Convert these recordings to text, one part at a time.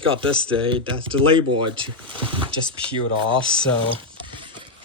got this day. That's the label I just peeled off. So,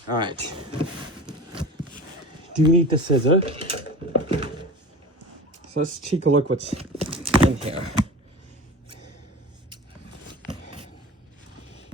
all right. Do you need the scissor? So let's take a look what's in here.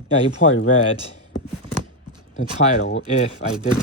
Yeah, you probably read the title if I did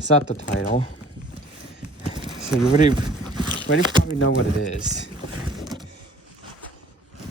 set the title. So you already probably know what it is.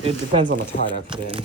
It depends on the title I put in.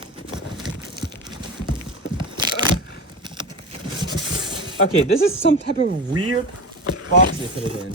Okay, this is some type of weird box they put it in.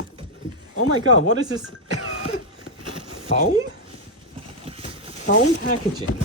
Oh my god, what is this? Foam? Foam packaging.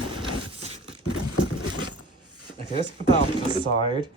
Okay, let's put that off to the side.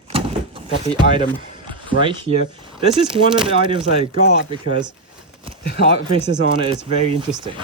Got the item right here. This is one of the items I got because the art pieces on it is very interesting.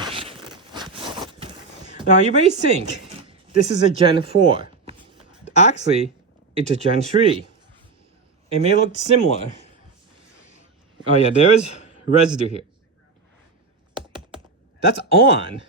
Now you may think this is a Gen 4. Actually, it's a Gen 3. It may look similar. Oh yeah, there is residue here. That's on.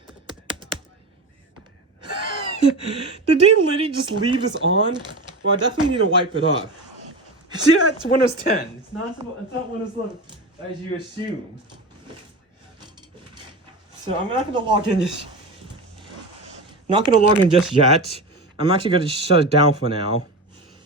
Did they literally just leave this on? Well, I definitely need to wipe it off. See, that's Windows 10. It's not Windows 11, as you assume. So I'm not gonna log in just. Not gonna log in just yet. I'm actually gonna shut it down for now,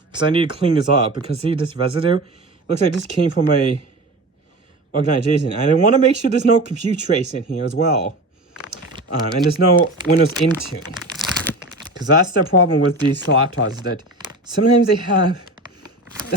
because I need to clean this up. Because see, this residue looks like this came from a organization, and I want to make sure there's no compute trace in here as well, and there's no Windows Intune. Because that's the problem with these laptops, that sometimes they have,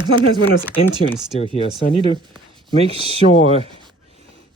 sometimes Windows Intune is still here. So I need to make sure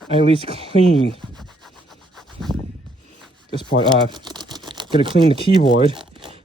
I at least clean this part off. Gonna clean the keyboard.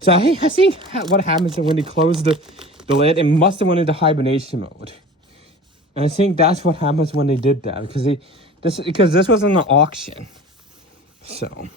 So I think what happens is when they close the lid, it must have went into hibernation mode. And I think that's what happens when they did that, because this was an auction. So.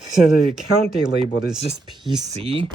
So the account they labeled is just PC.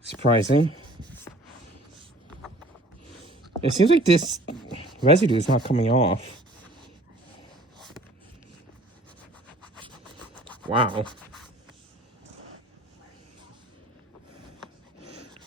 Surprising. It seems like this residue is not coming off. Wow.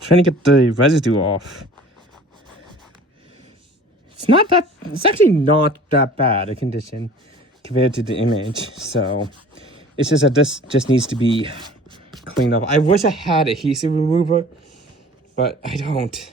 Trying to get the residue off. It's actually not that bad a condition compared to the image. So it's just that this just needs to be cleaned up. I wish I had adhesive remover, but I don't.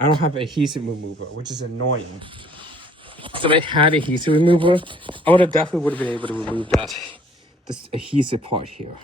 I don't have adhesive remover, which is annoying. So if I had adhesive remover, I would have definitely been able to remove this adhesive part here.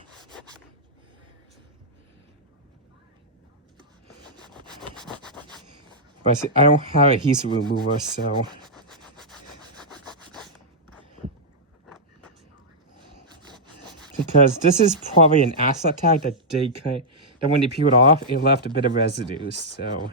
But see, I don't have adhesive remover, so. Because this is probably an asset tag that when they peeled off, it left a bit of residue, so.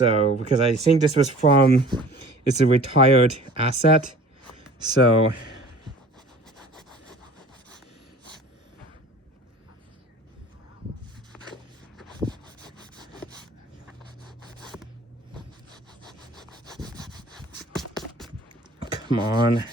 Because I think this was it's a retired asset, so. Come on.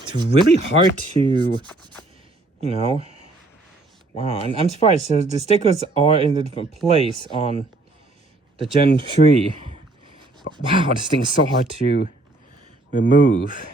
It's really hard to, wow, and I'm surprised. So the stickers are in a different place on the Gen 3. But wow, this thing is so hard to remove.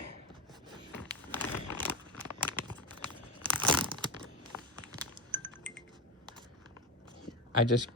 I just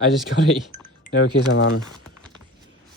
got a notification on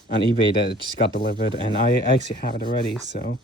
eBay that it just got delivered, and I actually have it already, so.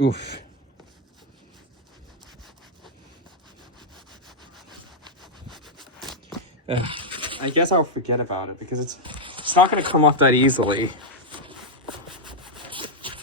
Oof. I guess I'll forget about it because it's not gonna come off that easily.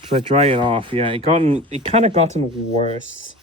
So I dry it off. Yeah, it kind of gotten worse,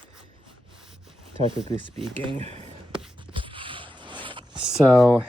technically speaking. So,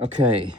okay.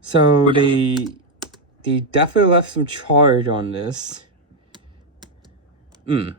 So They definitely left some charge on this. So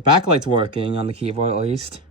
backlight's working on the keyboard at least.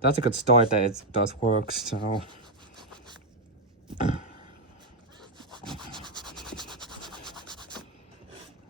That's a good start that it does work, so.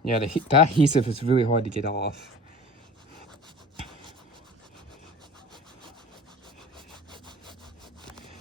Yeah, that adhesive is really hard to get off.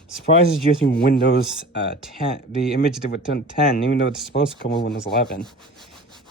Surprised it's using Windows 10, the image did with 10, even though it's supposed to come with Windows 11.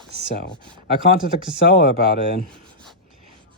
So, I contacted the seller about it.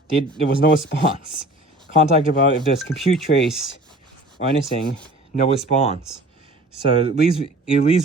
There was no response. Contacted about if there's compute trace or anything, no response. So it leaves me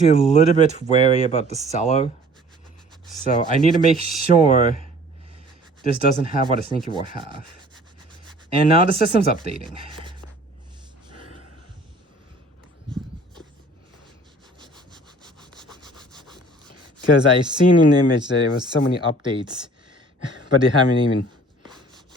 a little bit wary about the seller. So I need to make sure this doesn't have what I think it will have. And now the system's updating. Because I seen in the image that it was so many updates, but they haven't even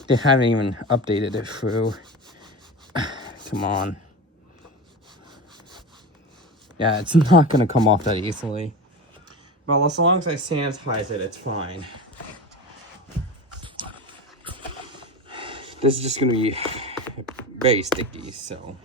updated it through. Come on. Yeah, it's not gonna come off that easily. Well, as long as I sanitize it, it's fine. This is just gonna be very sticky, so.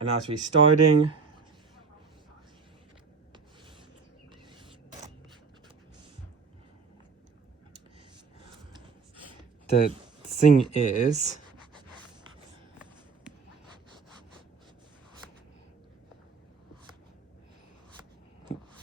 And now it's restarting. The thing is,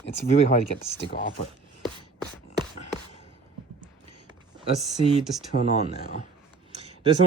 it's really hard to get the stick off. But let's see this turn on now. This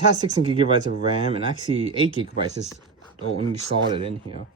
has 16 gigabytes of RAM and actually 8 gigabytes is only solid in here.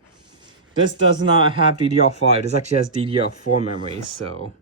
This does not have DDR5. This actually has DDR4 memory, so.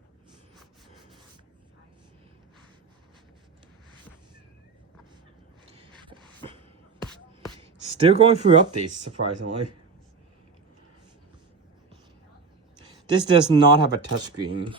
Still going through updates, surprisingly. This does not have a touchscreen.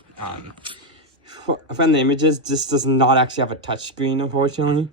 From the images, this does not actually have a touchscreen, unfortunately.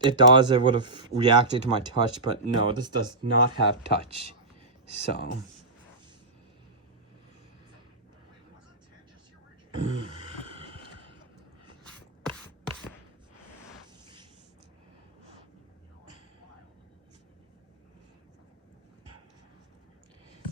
If it does, it would have reacted to my touch, but no, this does not have touch. So.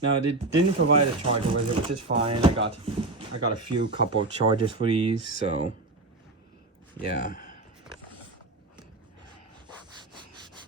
No, they didn't provide a charger with it, which is fine. I got a couple of chargers for these, so yeah.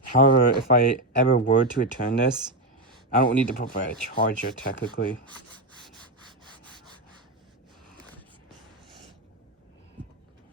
However, if I ever were to return this, I don't need to provide a charger technically.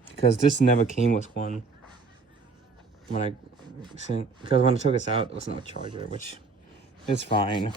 Because this never came with one. Because when I took this out, there was no charger, which is fine.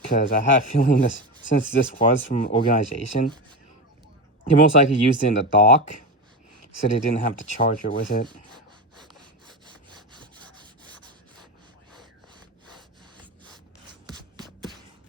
Because I had a feeling this, since this was from organization, they most likely used it in the dock, so they didn't have the charger with it.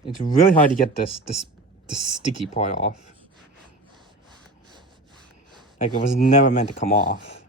It's really hard to get this sticky part off. Like, it was never meant to come off.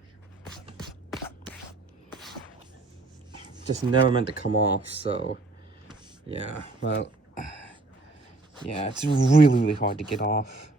Just never meant to come off, so yeah, well, yeah, it's really hard to get off.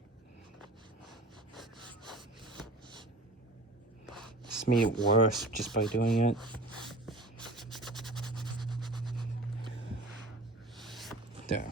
Just made it worse just by doing it. Yeah.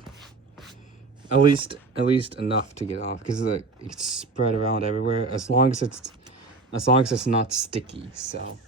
At least enough to get off, because it's spread around everywhere. As long as it's not sticky. So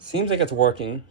seems like it's working.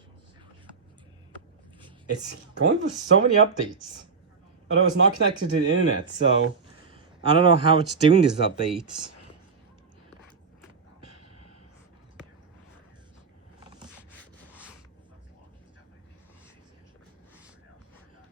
It's going with so many updates, but I was not connected to the internet, so I don't know how it's doing these updates.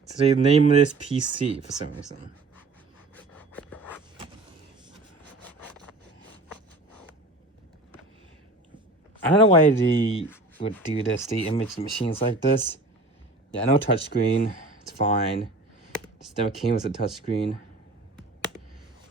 So they named this PC for some reason. I don't know why they would do this. They image machines like this. Yeah, no touchscreen. It's fine. This never came with a touchscreen.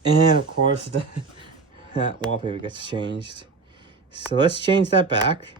And of course, that wallpaper gets changed. So let's change that back.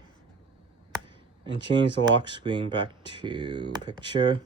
and change the lock screen back to picture.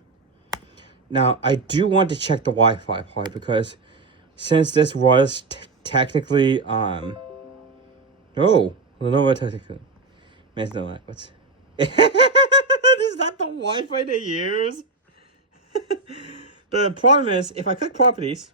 Now, I do want to check the Wi-Fi part because since this was technically, oh, Lenovo technically. Man's no that. What's is that the Wi-Fi they use? The problem is, if I click properties,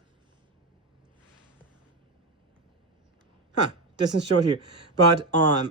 doesn't show here. But on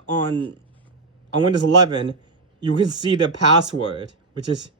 Windows 11, you can see the password, which is,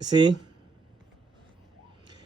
see?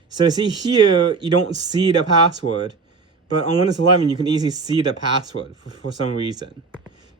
So see here, you don't see the password, but on Windows 11, you can easily see the password for some reason.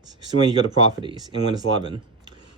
So when you go to properties in Windows 11.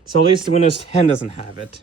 So at least Windows 10 doesn't have it.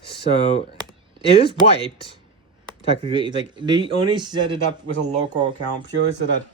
So it is wiped. Technically, like they only set it up with a local account purely so that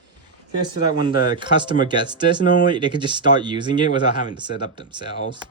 when the customer gets this, normally they could just start using it without having to set it up themselves.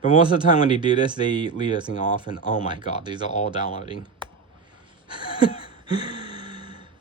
But most of the time when they do this, they leave this thing off, and oh my god, these are all downloading.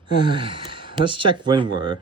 Let's check WinRAR.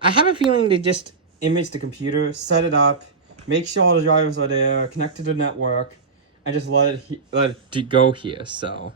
I have a feeling they just image the computer, set it up, make sure all the drivers are there, connect to the network, and just let it go here. So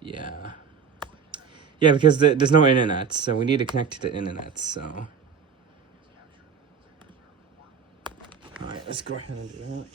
yeah, because there's no internet, so we need to connect to the internet. So all right, let's go ahead and do that.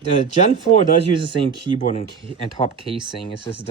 The Gen 4 does use the same keyboard and top casing. It's just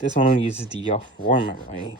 this one only uses DDR4 memory.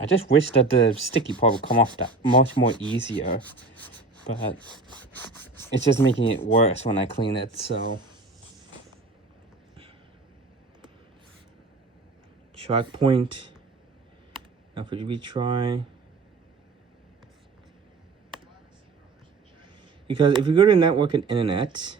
I just wish that the sticky part would come off that much more easier, but it's just making it worse when I clean it. So track point. Now for retry. Because if you go to network and internet,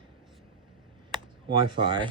Wi-Fi,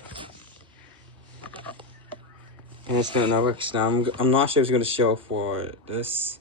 and it's gonna network now. I'm not sure if it's gonna show for this.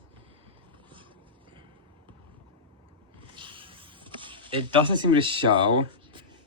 It doesn't seem to show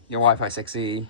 your Wi-Fi 6E.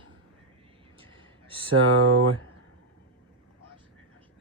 So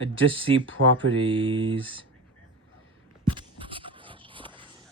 I just see properties,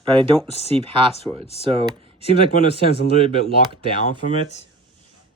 but I don't see passwords. So it seems like Windows 10 is a little bit locked down from it.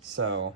So,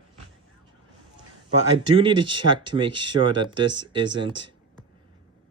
but I do need to check to make sure that this isn't.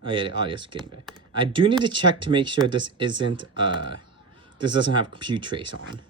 Oh yeah, the audio's getting better. I do need to check to make sure this isn't. This doesn't have compute trace on.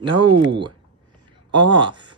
No, off.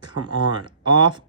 Come on, off.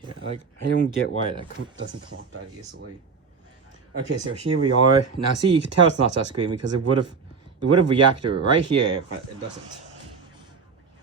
Yeah, like I don't get why that doesn't come off that easily. Okay, so here we are. Now see, you can tell it's not touchscreen because it would have reacted right here, but it doesn't.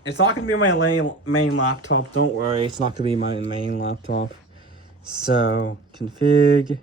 It's not gonna be my main laptop. Don't worry, it's not gonna be my main laptop. So config,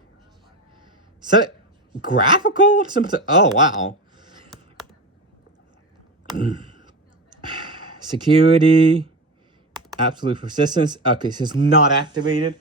set graphical. Oh wow. Security, absolute persistence. Okay, so it's not activated,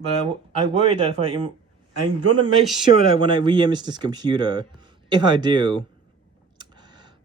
but I worry that if I'm gonna make sure that when I re-image this computer, if I do,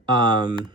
I'll be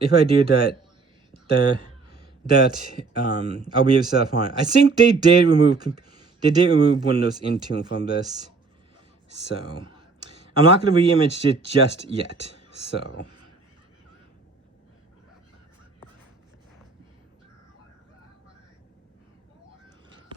able to set fine. I think they did remove Windows Intune from this, so I'm not gonna re-image it just yet. So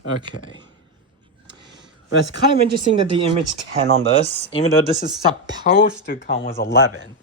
okay. But it's kind of interesting that they image 10 on this, even though this is supposed to come with 11.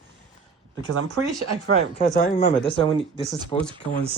Because I'm pretty sure, because I remember this this is supposed to go in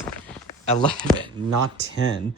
11, not 10.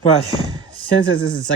But since this is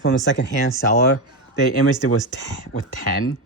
from a second-hand seller, they imaged it was with 10.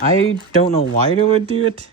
I don't know why they would do it.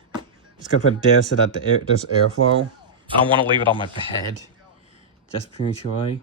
Just gonna put it there so that there's airflow. I don't want to leave it on my bed, just prematurely.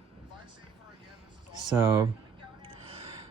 So,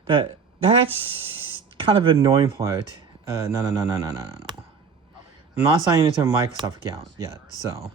that's kind of an annoying part. No. I'm not signing into a Microsoft account yet, so.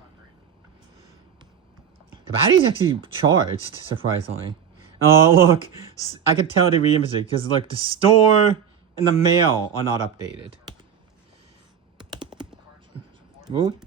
The battery's actually charged, surprisingly. Oh, look. I could tell they reimaged it, because, look, the store and the mail are not updated. Ooh.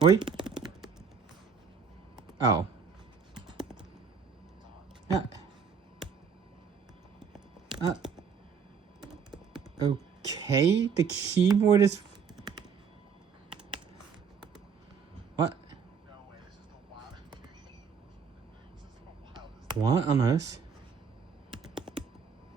Wait. Oh. Yeah. Okay, the keyboard is... What? What on earth?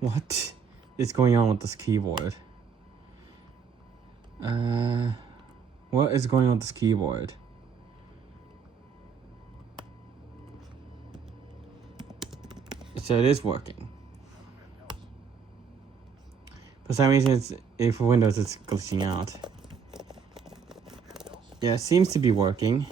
What is going on with this keyboard? What is going on with this keyboard? So it is working. For some reason, for Windows, it's glitching out. Yeah, it seems to be working.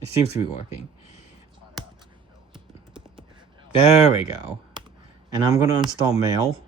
It seems to be working. There we go. And I'm going to install Mail.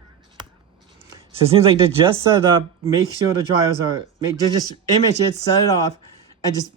So it seems like they just set up, make sure the drivers are, just image it, set it off, and just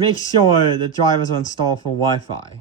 make sure the drivers are installed for Wi-Fi.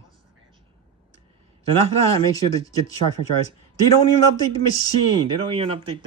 Then after that, make sure to get charged for drivers. They don't even update the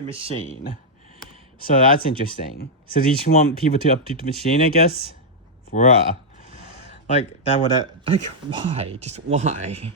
machine. So that's interesting. So they just want people to update the machine, I guess? Bruh. Like, that would, like, why? Just why?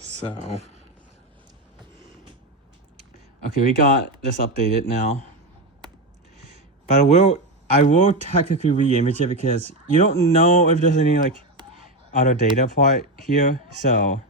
So. Okay, we got this updated now. But I will technically re-image it because you don't know if there's any, like, auto data part here, so.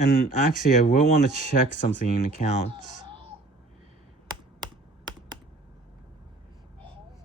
And actually, I will want to check something in accounts.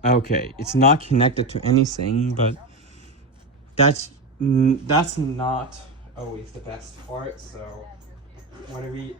Okay, it's not connected to anything, but that's not always the best part. So when we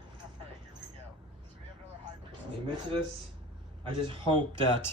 image this, I just hope that.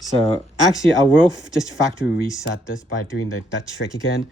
So actually, I will just factory reset this by doing that trick again.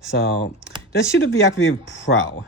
So this should be actually a pro.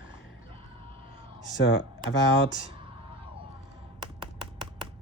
So about.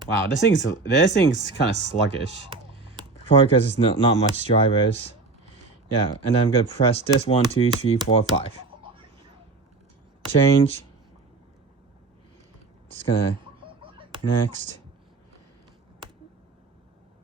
Wow, this thing's kind of sluggish. Probably because it's not much drivers. Yeah, and then I'm gonna press this 1, 2, 3, 4, 5. Change. Just gonna next.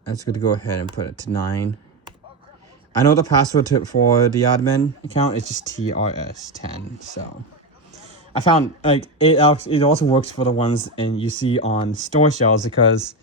I'm just gonna go ahead and put it to 9. I know the password for the admin account is just TRS10. So I found like it also works for the ones you see on store shelves because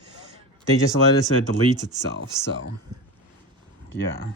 they just let it delete itself. So yeah,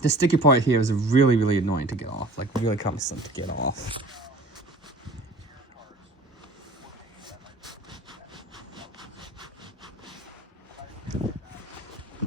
the sticky part here is really, really annoying to get off. Like really cumbersome to get off.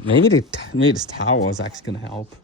Maybe this towel is actually gonna help.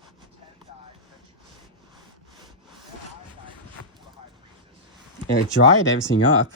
Yeah, it dried everything up.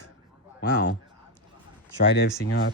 Wow, dried everything up.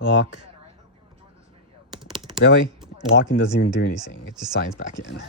Lock. Really? Locking doesn't even do anything. It just signs back in.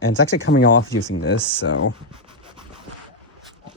And it's actually coming off using this, so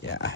yeah.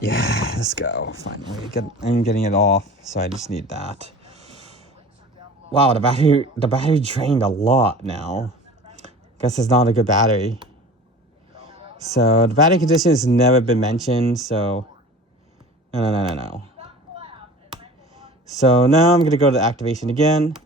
Yeah, let's go. Finally, I'm getting it off, so I just need that. Wow, the battery drained a lot now. Guess it's not a good battery. So the battery condition has never been mentioned, so no. So now I'm gonna go to activation again.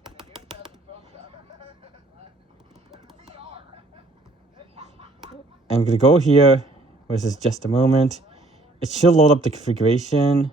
I'm gonna go here, Which is just a moment. It should load up the configuration.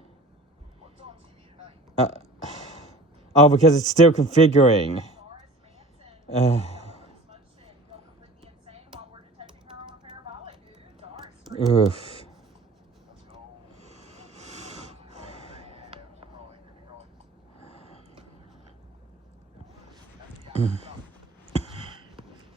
Oh, because it's still configuring. Oof.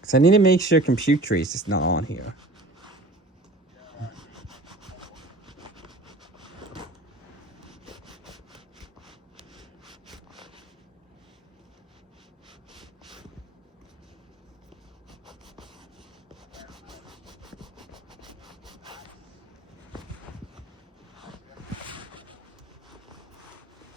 Because I need to make sure compute trace is not on here.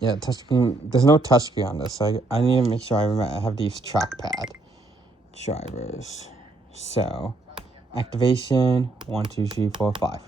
Yeah, touchscreen. There's no touchscreen on this, so I need to make sure I have these trackpad drivers. So, activation 1, 2, 3, 4, 5.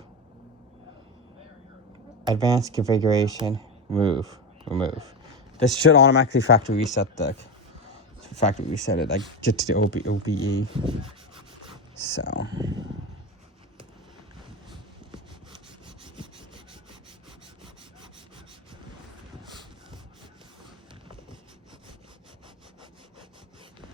Advanced configuration, remove. This should automatically factory reset it. I get to the OBE. So.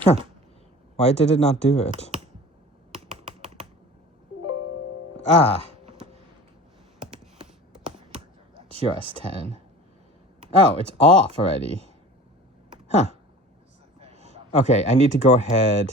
Huh. Why did it not do it? GOS 10. Oh, it's off already. Huh. Okay, I need to go ahead.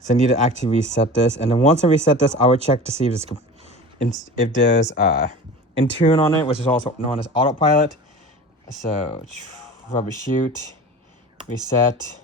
So I need to actually reset this. And then once I reset this, I will check to see if there's Intune on it, which is also known as autopilot. So troubleshoot, reset,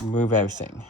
remove everything.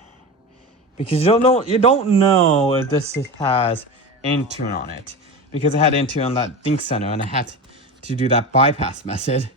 Because you don't know if this has Intune on it. Because it had Intune on that Think Center and I had to do that bypass method.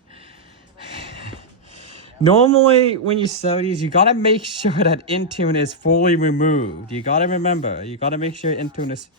Normally, when you sell these, you gotta make sure that Intune is fully removed. You gotta remember, you gotta make sure Intune is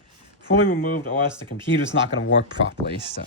fully removed or else the computer's not gonna work properly, so.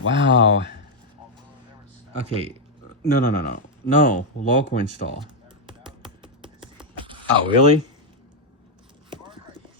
Wow. Okay. No. Local install. Oh, really?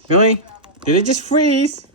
Really? Did it just freeze?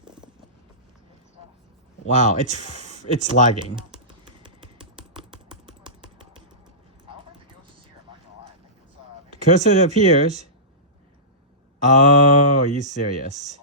Wow, it's lagging. The cursor appears. Oh, are you serious?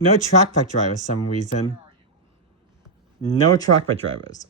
No trackpad drivers for some reason. No trackpad drivers.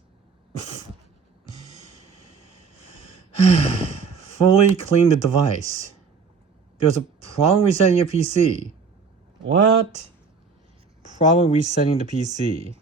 Fully clean the device. There's a problem resetting your PC. What? Problem resetting the PC.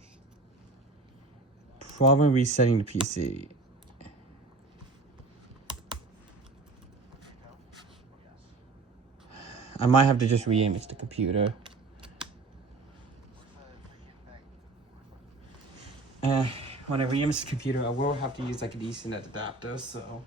Problem resetting the PC. I might have to just re-image the computer. When I re-image the computer, I will have to use like an Ethernet adapter, so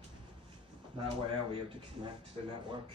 that way I'll be able to connect to the network.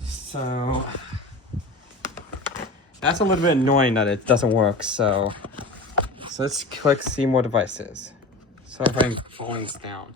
So that's a little bit annoying that it doesn't work. So let's click see more devices. So if I'm falling this down,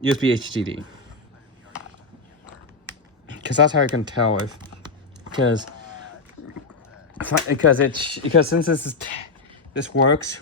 USB HDD, because that's how I can tell if because since this works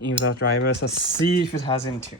even without drivers. Let's see if it has Intune.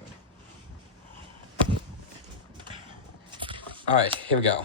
All right, here we go.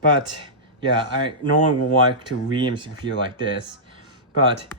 But yeah, I normally would like to re-image the computer like this, but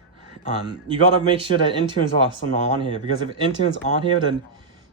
you gotta make sure that Intune's also not on here, because if Intune's on here, then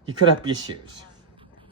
you could have issues.